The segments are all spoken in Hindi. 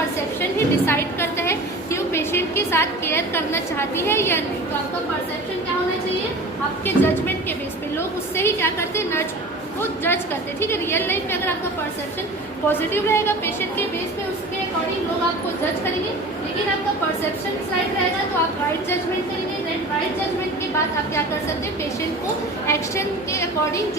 परसेप्शन ही डिसाइड करता है कि वो पेशेंट के साथ केयर करना चाहती है या नहीं। तो आपका परसेप्शन क्या होना चाहिए, आपके जजमेंट के बेस पे लोग उससे ही क्या करते हैं, नर्स को जज करते हैं। ठीक है, रियल लाइफ में अगर आपका परसेप्शन पॉजिटिव रहेगा पेशेंट के बेस पे, उसके अकॉर्डिंग लोग आपको जज करेंगे। लेकिन आपका परसेप्शन साइड रहेगा तो आप राइट जजमेंट करेंगे। देन राइट जजमेंट के बाद आप क्या कर सकते हैं, पेशेंट को एक्शन के अकॉर्डिंग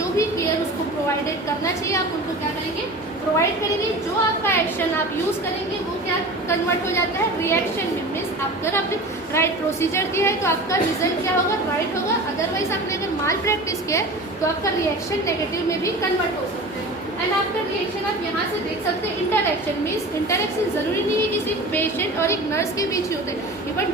जो भी केयर उसको प्रोवाइडेड करना चाहिए आप उनको क्या करेंगे, प्रोवाइड करेंगे। जो आपका एक्शन आप यूज़ करेंगे वो क्या कन्वर्ट हो जाता है रिएक्शन में। मीन्स अगर आपने राइट प्रोसीजर दिया है तो आपका रिजल्ट क्या होगा, राइट होगा। अदरवाइज आपने अगर माल प्रैक्टिस किया है तो आपका रिएक्शन नेगेटिव में भी कन्वर्ट हो सकता है। एंड आफ्टर रिएक्शन आप यहाँ से देख सकते हैं इंटरएक्शन। मीन्स इंटरएक्शन जरूरी नहीं है कि सिर्फ पेशेंट और एक नर्स के बीच ही होते हैं, इवन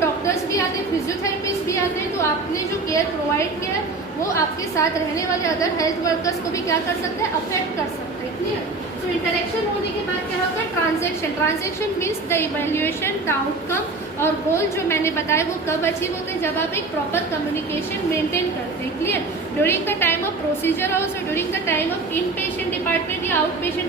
डॉक्टर्स भी आते हैं, फिजियोथेरेपिस्ट भी आते हैं। तो आपने जो केयर प्रोवाइड किया है वो आपके साथ रहने वाले अदर हेल्थ वर्कर्स को भी क्या कर सकते हैं, अफेक्ट कर सकते हैं। क्लियर। तो इंटरेक्शन होने के बाद क्या होगा, transaction. Transaction means the evaluation, the outcome और गोल जो मैंने बताया वो कब अचीव होते हैं, जब आप एक प्रॉपर कम्युनिकेशन मेंटेन करते हैं। Clear. During the time of procedure also, during the time of in patient department या आउट पेशेंट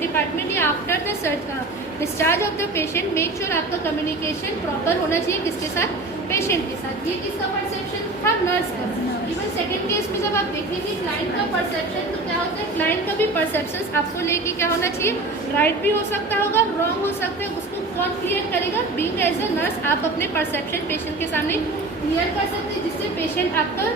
डिपार्टमेंट या after the discharge of the patient, make sure आपका कम्युनिकेशन प्रॉपर होना चाहिए किसके साथ, पेशेंट के साथ। ये किसका परसेप्शन था, नर्स का। इवन सेकेंड केस में जब आप देखेंगे क्लाइंट का परसेप्शन, तो क्या होता है, क्लाइंट का भी परसेप्शन आपको लेके क्या होना चाहिए, राइट भी हो सकता होगा, रॉन्ग हो सकता है। उसको कौन क्लियर करेगा, बीइंग एज ए नर्स आप अपने परसेप्शन पेशेंट के सामने क्लियर कर सकते हैं, जिससे पेशेंट आपका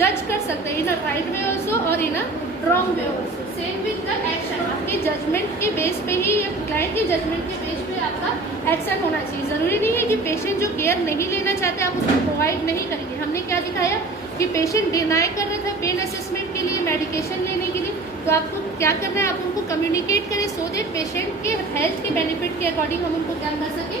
जज कर सकते हैं इन अ राइट वे ऑल्सो और in a wrong way also. Same with the action, आपके जजमेंट के बेस पे ही या क्लाइंट के जजमेंट के बेस पे आपका एक्शन होना चाहिए। ज़रूरी नहीं है कि पेशेंट जो केयर नहीं लेना चाहते आप उसको प्रोवाइड नहीं करेंगे। हमने क्या दिखाया कि पेशेंट डिनाई कर रहा था पेन असेसमेंट के लिए, मेडिकेशन लेने के लिए, तो आपको क्या करना है, आप उनको कम्युनिकेट करें सो दैट पेशेंट के हेल्थ के बेनिफिट के अकॉर्डिंग हम उनको क्या कर सकें,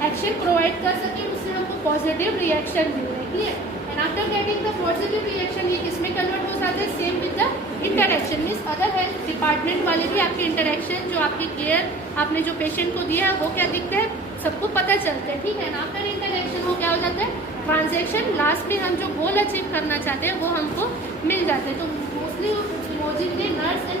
एक्शन प्रोवाइड कर सकें, उससे हमको पॉजिटिव रिएक्शन मिल रहा है। Clear. And after getting the positive reaction ये किसमें कन्वर्ट हो जाता है, same with the interaction. Means other health department वाले भी आपके इंटरेक्शन, जो आपकी केयर आपने जो पेशेंट को दिया है वो क्या दिखता है, सबको पता चलता है। ठीक है ना। आफ्टर इंटरेक्शन वो क्या हो जाता है, ट्रांजैक्शन। लास्ट में हम जो गोल अचीव करना चाहते हैं वो हमको मिल जाते हैं। तो मोस्टली इमोजिंग ने नर्स एंड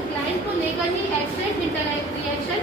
क्लाइंट को लेकर ही action, reaction,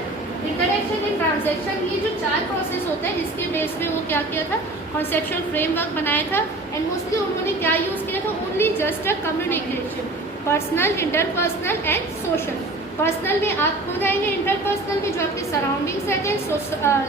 interaction and transaction, ये जो 4 प्रोसेस होते हैं इसके बेस पे वो क्या किया था, कॉन्सेप्चुअल फ्रेमवर्क बनाया था। एंड मोस्टली उन्होंने क्या यूज़ किया था, only just a communication, personal, interpersonal and social. Personal में आप खुद आएंगे, इंटरपर्सनल में जो आपके सराउंडिंग्स रहते हैं,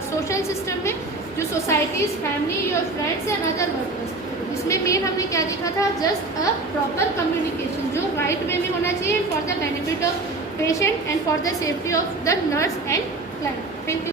सोशल सिस्टम में जो societies, family, your friends and other workers, इसमें मेन हमने क्या देखा था, जस्ट अ प्रॉपर कम्युनिकेशन जो राइट वे में होना चाहिए for the benefit of patient and for the safety of the nurse and client. Thank you.